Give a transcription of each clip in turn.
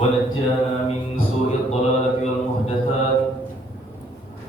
ونجانا من سوء الضلالة والمحدثات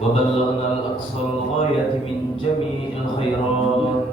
وبلغنا الأقصى الغاية من جميع الخيرات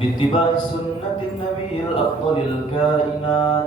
باتباع سنة النبي الأفضل الكائنات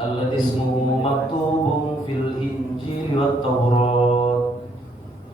الذي اسمه مكتوب في الإنجيل والتوراة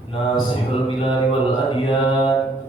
ناصح الملال والأديان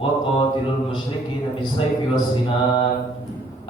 وقاتل المشركين بالسيف والسنان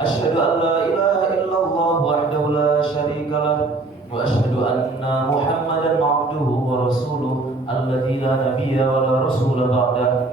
أشهد أن لا إله إلا الله وحده لا شريك له وأشهد أن محمدا عبده ورسوله الذي لا نبي ولا رسول بعده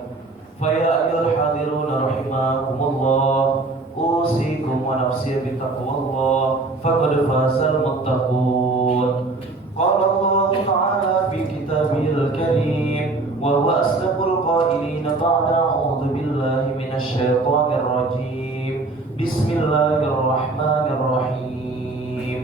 فيا أيها الحاضرون رحمكم الله أوصيكم ونفسي بتقوى الله فقد فاز المتقون قال الله تعالى في كتابه الكريم وهو أصدق القائلين بعد أعوذ بالله من الشيطان الرجيم بسم الله الرحمن الرحيم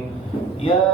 يا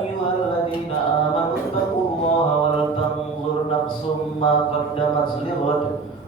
أيها الذين آمنوا اتقوا الله ولتنظر نفس ما قدمت لغد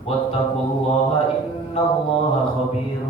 واتقوا الله إن الله خبير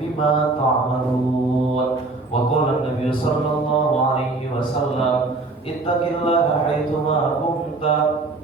بما تعملون وقال النبي صلى الله عليه وسلم اتق الله حيثما كنت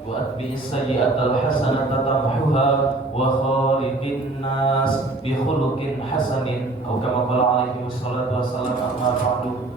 وأتبع السيئة الحسنة تمحها وخالق الناس بخلق حسن atau kama qala alaihi wassalatu wassalam amma ba'du.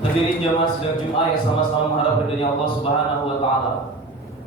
Hadirin jamaah sidang Jumat yang sama-sama mengharap ridhonya Allah Subhanahu wa taala.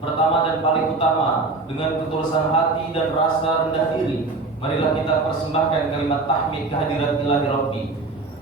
Pertama dan paling utama, dengan ketulusan hati dan rasa rendah diri, marilah kita persembahkan kalimat tahmid kehadirat Ilahi Rabbi.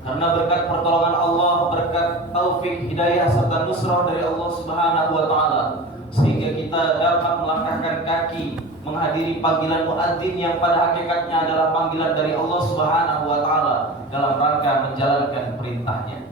Karena berkat pertolongan Allah, berkat taufik, hidayah serta nusrah dari Allah Subhanahu wa taala, sehingga kita dapat melangkahkan kaki menghadiri panggilan muadzin yang pada hakikatnya adalah panggilan dari Allah Subhanahu wa taala dalam rangka menjalankan perintahnya.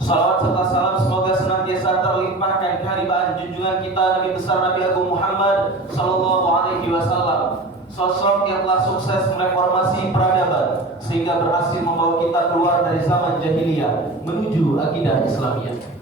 Salawat serta salam semoga senantiasa terlimpahkan kehadiran junjungan kita Nabi besar Nabi Agung Muhammad sallallahu alaihi wasallam, sosok yang telah sukses mereformasi peradaban sehingga berhasil membawa kita keluar dari zaman jahiliyah menuju akidah Islamiyah.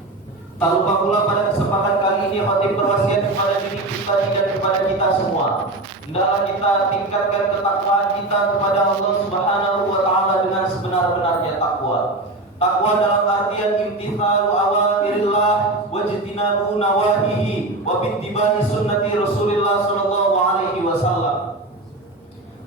Tak lupa pula pada kesempatan kali ini khatib berwasiat kepada diri kita dan kepada kita semua, hendaklah kita tingkatkan ketakwaan kita kepada Allah Subhanahu wa taala dengan sebenar-benarnya takwa. Takwa dalam artian imtithalu awamirillah wa ijtinabu nawahihi wa bittiba'i sunnati Rasulillah sallallahu alaihi wasallam.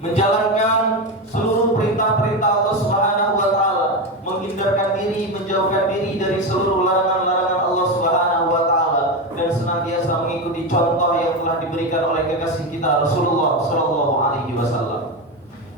Menjalankan seluruh perintah-perintah Allah Subhanahu wa taala, menghindarkan diri, menjauhkan diri dari seluruh larangan-larangan Allah Subhanahu wa taala, dan senantiasa mengikuti contoh yang telah diberikan oleh kekasih kita Rasulullah sallallahu alaihi wasallam.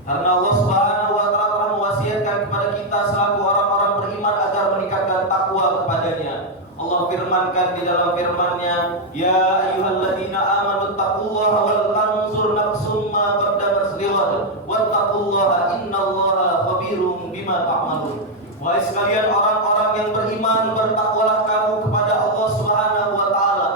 Karena Allah Subhanahu wa taala telah mewasiatkan kepada kita selaku orang-orang beriman agar meningkatkan takwa kepadanya. Allah firmankan di dalam firman-Nya, "Ya ayyuhalladzina amanu taqullaha wal tanzur nafsum ma qaddamat lighad wattaqullaha innallaha khabirum bima ta'malun." Wahai sekalian orang-orang yang beriman, bertakwalah kamu kepada Allah Subhanahu wa taala,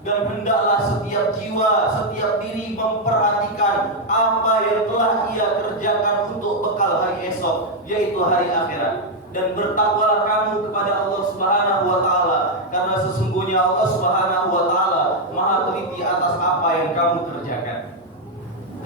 dan hendaklah setiap jiwa, setiap diri memperhatikan apa yang telah ia kerjakan untuk bekal hari esok, yaitu hari akhirat. Dan bertakwalah kamu kepada Allah Subhanahu wa taala, karena sesungguhnya Allah Subhanahu wa taala Maha teliti atas apa yang kamu kerjakan.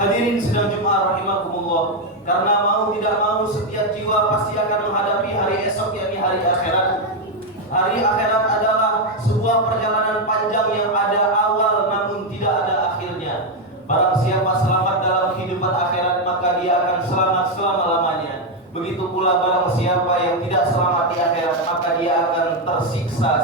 Hadirin sidang Jumat rahimakumullah, karena mau tidak mau setiap jiwa pasti akan menghadapi hari esok, yakni hari akhirat. Hari akhirat adalah sebuah perjalanan panjang yang ada awal namun tidak ada akhirnya. Barang siapa selamat dalam kehidupan akhirat, maka dia akan selamat selama-lamanya. Begitu pula barang siapa yang tidak selamat di akhirat, maka dia akan tersiksa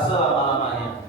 selama-lamanya.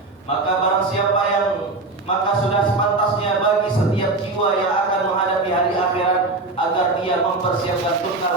Maka sudah sepantasnya bagi setiap jiwa yang akan menghadapi hari akhirat agar dia mempersiapkan bekal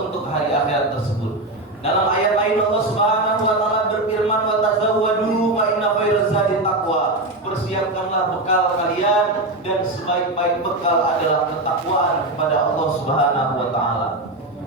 untuk hari akhirat tersebut. Dalam ayat lain Allah Subhanahu wa taala berfirman, "Wa tazawwadu fa inna khairaz zadi taqwa." Persiapkanlah bekal kalian, dan sebaik-baik bekal adalah ketakwaan kepada Allah Subhanahu wa taala.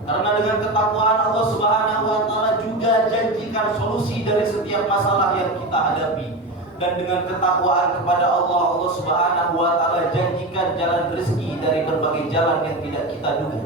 Karena dengan ketakwaan Allah Subhanahu wa taala juga janjikan solusi dari setiap masalah yang kita hadapi. Dan dengan ketakwaan kepada Allah, Allah Subhanahu wa taala janjikan jalan rezeki dari berbagai jalan yang tidak kita duga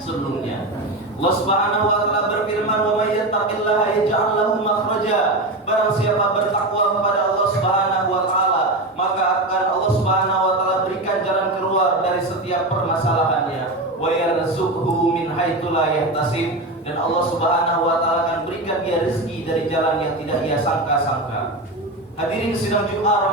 sebelumnya. Allah Subhanahu wa taala berfirman, "Wa may yattaqillaha yaj'al lahu makhraja." Barang siapa bertakwa kepada Allah Subhanahu wa taala, maka akan Allah Subhanahu wa taala berikan jalan keluar dari setiap permasalahannya. Wa yarzuqhu min haitsu la yahtasib, dan Allah Subhanahu wa taala akan berikan dia rezeki dari jalan yang tidak ia sangka-sangka. Hadirin sidang Jumat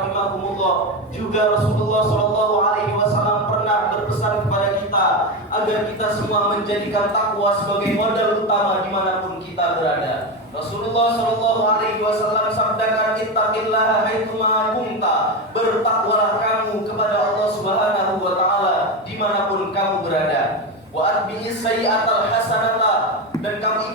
rahimakumullah, juga Rasulullah sallallahu alaihi wasallam pernah berpesan kepada kita agar kita semua menjadikan takwa sebagai modal utama dimanapun kita berada. Rasulullah sallallahu alaihi wasallam sabdakan, ittaqillaha haitsuma kunta, bertakwalah kamu kepada Allah Subhanahu wa taala dimanapun kamu berada. Wa atbi'is sayyi'atal hasanata, dan kamu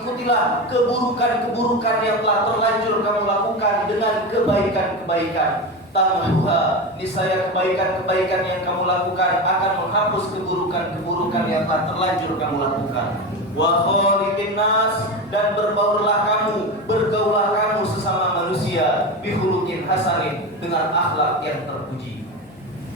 ikutilah keburukan-keburukan yang telah terlanjur kamu lakukan dengan kebaikan-kebaikan. Tamhuha, niscaya kebaikan-kebaikan yang kamu lakukan akan menghapus keburukan-keburukan yang telah terlanjur kamu lakukan. Wa khaliqin nas, dan berbaurlah kamu, bergaulah kamu sesama manusia, bihulukin hasanin, dengan akhlak yang terpuji.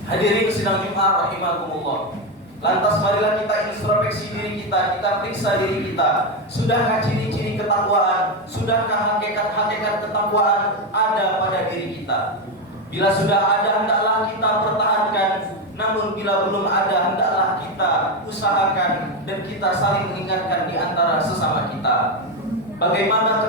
Hadirin sidang Jumat rahimakumullah. Lantas marilah kita introspeksi diri kita periksa diri kita. Sudahkah ciri-ciri ketakwaan, sudahkah hakikat-hakikat ketakwaan ada pada diri kita? Bila sudah ada, hendaklah kita pertahankan. Namun bila belum ada, hendaklah kita usahakan dan kita saling mengingatkan di antara sesama kita. Bagaimana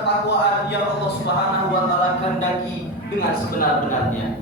ketakwaan yang Allah Subhanahu wa taala kehendaki dengan sebenar-benarnya.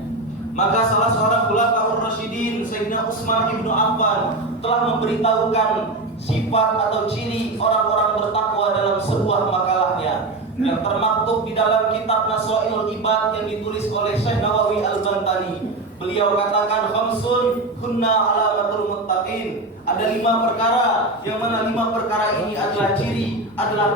Maka salah seorang khulafaur rasyidin, Sayyidina Utsman ibnu Affan, telah memberitahukan sifat atau ciri orang-orang bertakwa dalam sebuah makalahnya yang termaktub di dalam kitab Nasail Ibad yang ditulis oleh Syekh Nawawi Al-Bantani. Beliau katakan, khamsun hunna alamatul muttaqin. Ada 5 perkara, yang mana 5 perkara ini adalah ciri, adalah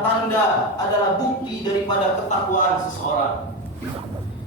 tanda, adalah bukti daripada ketakwaan seseorang.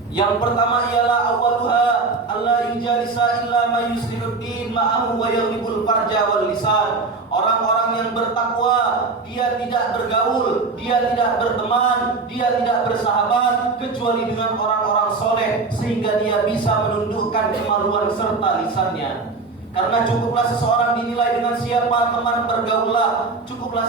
Yang pertama ialah awaluha alla yujalisa illa ma yuslihuddin ma'ahu wa yaghlibul farja wal lisan. Orang-orang yang bertakwa, dia tidak bergaul, dia tidak berteman, dia tidak bersahabat kecuali dengan orang-orang soleh, sehingga dia bisa menundukkan kemaluan serta lisannya. Karena cukuplah seseorang dinilai dengan siapa teman bergaullah, cukuplah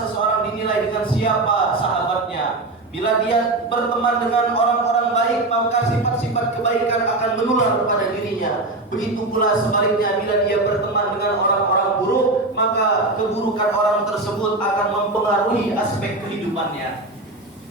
seseorang dinilai dengan siapa sahabatnya. Bila dia berteman dengan orang-orang baik, maka sifat-sifat kebaikan akan menular pada dirinya. Begitu pula sebaliknya, bila dia berteman dengan orang-orang buruk, maka keburukan orang tersebut akan mempengaruhi aspek kehidupannya.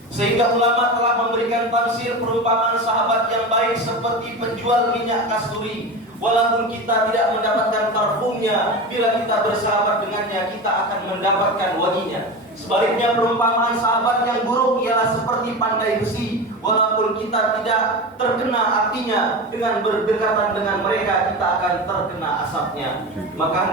Sehingga ulama telah memberikan tafsir perumpamaan sahabat yang baik seperti penjual minyak kasturi. Walaupun kita tidak mendapatkan parfumnya, bila kita bersahabat dengannya, kita akan mendapatkan wanginya. Sebaliknya, perumpamaan sahabat yang buruk ialah seperti pandai besi. Walaupun kita tidak terkena apinya, dengan berdekatan dengan mereka kita akan terkena asapnya. Maka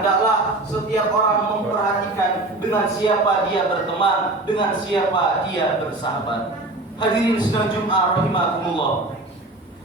hendaklah setiap orang memperhatikan dengan siapa dia berteman, dengan siapa dia bersahabat. Hadirin sidang Jumat rahimakumullah.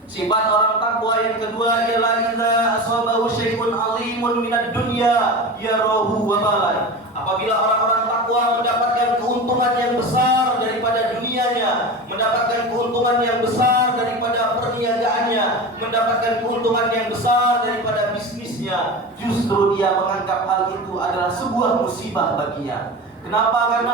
Sifat orang takwa yang kedua ialah idza asabahu syai'un 'azimun minad dunya yarahu wabalan. Apabila orang-orang takwa mendapatkan keuntungan yang besar daripada dunianya, mendapatkan keuntungan yang besar daripada perniagaannya, mendapatkan keuntungan yang besar daripada bisnisnya, justru dia menganggap hal itu adalah sebuah musibah baginya. Kenapa? Karena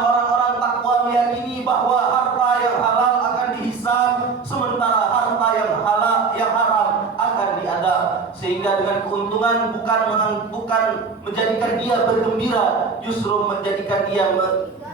orang-orang takwa meyakini bahwa harta yang halal akan dihisab, sementara harta yang haram akan diadab. Sehingga dengan keuntungan bukan menjadikan dia bergembira, justru menjadikan dia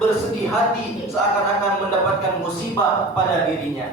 bersedih hati, seakan-akan mendapatkan musibah pada dirinya.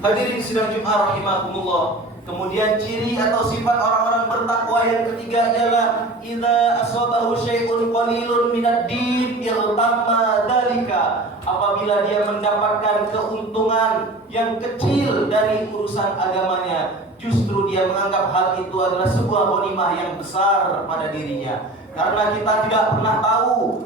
Hadirin sidang Jumat rahimakumullah. Kemudian ciri atau sifat orang-orang bertakwa yang ketiga adalah idza asabahu syai'un qalilun minad din iltamma dalika. Apabila dia mendapatkan keuntungan yang kecil dari urusan agamanya, justru dia menganggap hal itu adalah sebuah ghanimah yang besar pada dirinya. Karena kita tidak pernah tahu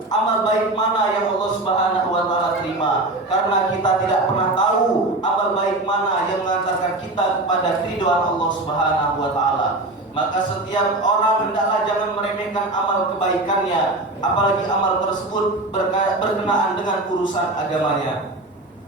amal baik mana yang Allah Subhanahu wa taala terima. Karena kita tidak pernah tahu amal baik mana yang mengantarkan kita kepada keridhaan Allah Subhanahu wa taala. Maka setiap orang hendaklah jangan meremehkan amal kebaikannya, apalagi amal tersebut berkenaan dengan urusan agamanya.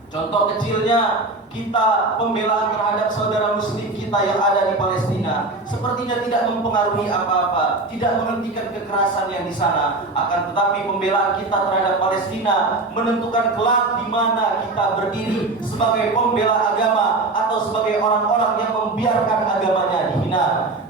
Contoh kecilnya, kita pembelaan terhadap saudara muslim kita yang ada di Palestina sepertinya tidak mempengaruhi apa-apa, tidak menghentikan kekerasan yang di sana. Akan tetapi pembelaan kita terhadap Palestina menentukan kelak di mana kita berdiri sebagai pembela agama atau sebagai orang-orang yang membiarkan agamanya dihina.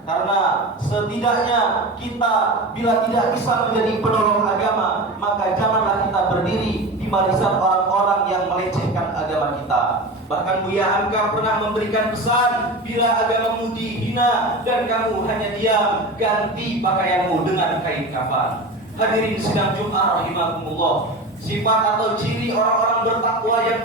Karena setidaknya kita bila tidak bisa menjadi penolong agama, maka janganlah kita berdiri di barisan orang-orang yang melecehkan agama kita. Bahkan Buya Hamka pernah memberikan pesan, bila agamamu dihina dan kamu hanya diam, ganti pakaianmu dengan kain kafan. Hadirin sidang Jumat rahimakumullah. Sifat atau ciri orang-orang bertakwa yang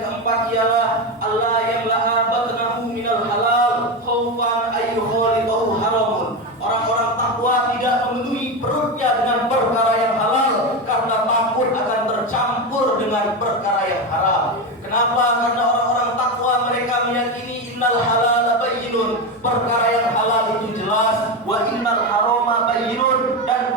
keempat ialah Allah yang laha batnahu minal halal khaufan ayyukhalidahu haramun. Orang-orang takwa tidak memenuhi perutnya dengan perkara yang halal karena takut akan tercampur dengan perkara yang haram. Kenapa? Karena orang-orang takwa mereka meyakini innal halal bayyinun, perkara yang halal itu jelas, wa innal harama bayyinun, dan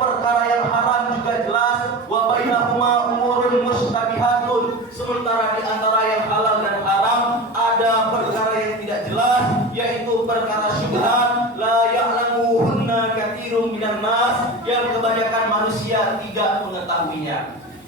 perkara yang haram juga jelas, wa bainahuma umurun mustabihatun, sementara di antara yang halal dan haram ada perkara yang tidak jelas, yaitu perkara syubhat la ya'lamuhunna katsirun minan nas, yang kebanyakan manusia tidak mengetahuinya.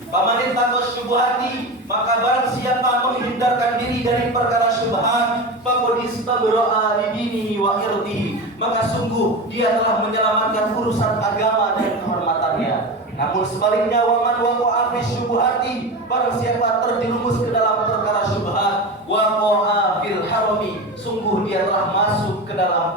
Paman takut syubhati, maka barang siapa menghindarkan diri dari perkara syubhat, faqad istabra'a lidinihi wa irdihi, maka sungguh dia telah menyelamatkan urusan agama dan kehormatannya. Namun sebaliknya, waman waqa'a fi syubhati, barang siapa terjerumus ke dalam perkara syubhat, waqa'a fil harami, sungguh dia telah masuk ke dalam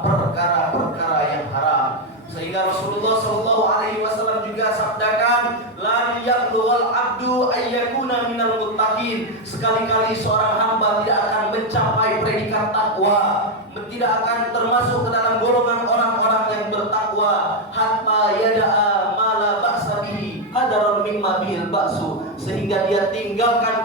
perkara-perkara yang haram. Sehingga Rasulullah SAW juga sabdakan, la yaqluwal abdu ayyakuna minal muttaqin, sekali-kali seorang hamba tidak akan mencapai predikat takwa, tidak akan termasuk ke dalam golongan orang-orang yang bertakwa, hatta yada'a ma la ba'sa bihi hadaron mimma bil ba'su, sehingga dia tinggalkan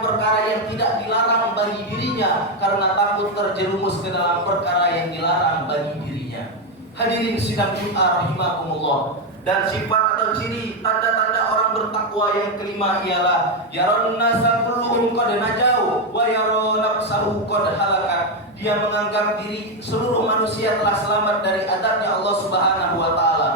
perkara yang tidak dilarang bagi dirinya karena takut terjerumus ke dalam perkara yang dilarang bagi dirinya. Hadirin sidang Jumat rahimakumullah. Dan sifat atau ciri tanda-tanda orang bertakwa yang kelima ialah yaron nasa kulluhum qad najau wa yaron nafsahu qad halakat. Dia menganggap diri seluruh manusia telah selamat dari adabnya Allah Subhanahu wa taala,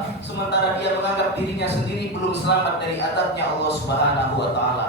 sementara dia menganggap dirinya sendiri belum selamat dari adabnya Allah Subhanahu wa taala.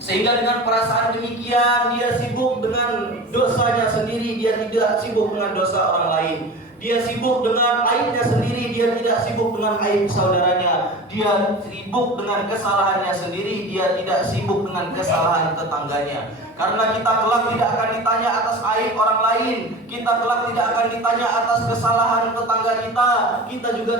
Sehingga dengan perasaan demikian dia sibuk dengan dosanya sendiri, dia tidak sibuk dengan dosa orang lain. Dia sibuk dengan aibnya sendiri, dia tidak sibuk dengan aib saudaranya. Dia sibuk dengan kesalahannya sendiri, dia tidak sibuk dengan kesalahan tetangganya. Karena kita kelak tidak akan ditanya atas aib orang lain, kita kelak tidak akan ditanya atas kesalahan tetangga kita, kita juga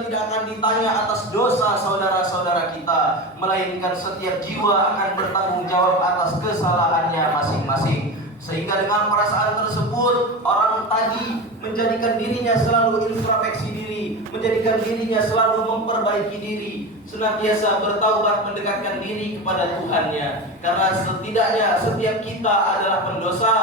tidak akan ditanya atas dosa saudara-saudara kita, melainkan setiap jiwa akan bertanggung jawab atas kesalahannya masing-masing. Sehingga dengan perasaan tersebut, orang tadi menjadikan dirinya selalu introspeksi diri, menjadikan dirinya selalu memperbaiki diri, senantiasa bertaubat mendekatkan diri kepada Tuhannya. Karena setidaknya setiap kita adalah pendosa.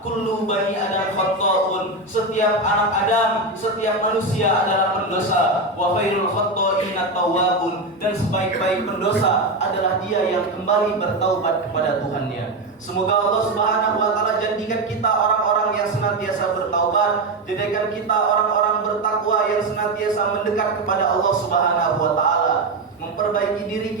Kullu bani adam khata'un, setiap anak Adam, setiap manusia adalah pendosa. Wa khairul khata'ina tawwabun, dan sebaik-baik pendosa adalah dia yang kembali bertaubat kepada Tuhannya. Semoga Allah Subhanahu wa taala jadikan kita orang-orang yang senantiasa bertaubat, jadikan kita orang-orang bertakwa yang senantiasa mendekat kepada Allah Subhanahu wa taala, memperbaiki diri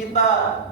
kita,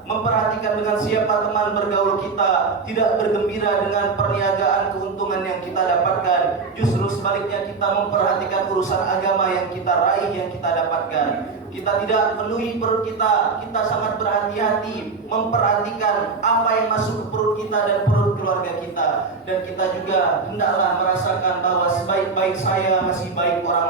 memperhatikan dengan siapa teman bergaul kita, tidak bergembira dengan perniagaan keuntungan yang kita dapatkan, justru sebaliknya kita memperhatikan urusan agama yang kita raih, yang kita dapatkan. Kita tidak penuhi perut kita, kita sangat berhati-hati memperhatikan apa yang masuk ke perut kita dan perut keluarga kita. Dan kita juga hendaklah merasakan bahwa sebaik-baik saya masih baik orang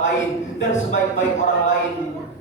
lain, dan sebaik-baik orang lain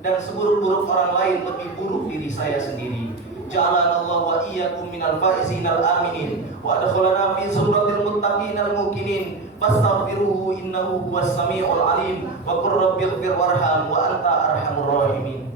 dan seburuk-buruk orang lain lebih buruk diri saya sendiri. Ja'alanallahu wa iyyakum minal faizinal aminin wa adkhalana fi zumratil muttaqinal muqinin. Fastaghfiruhu innahu huwas samiul alim wa qur rabbighfir warham wa anta arhamur rahimin.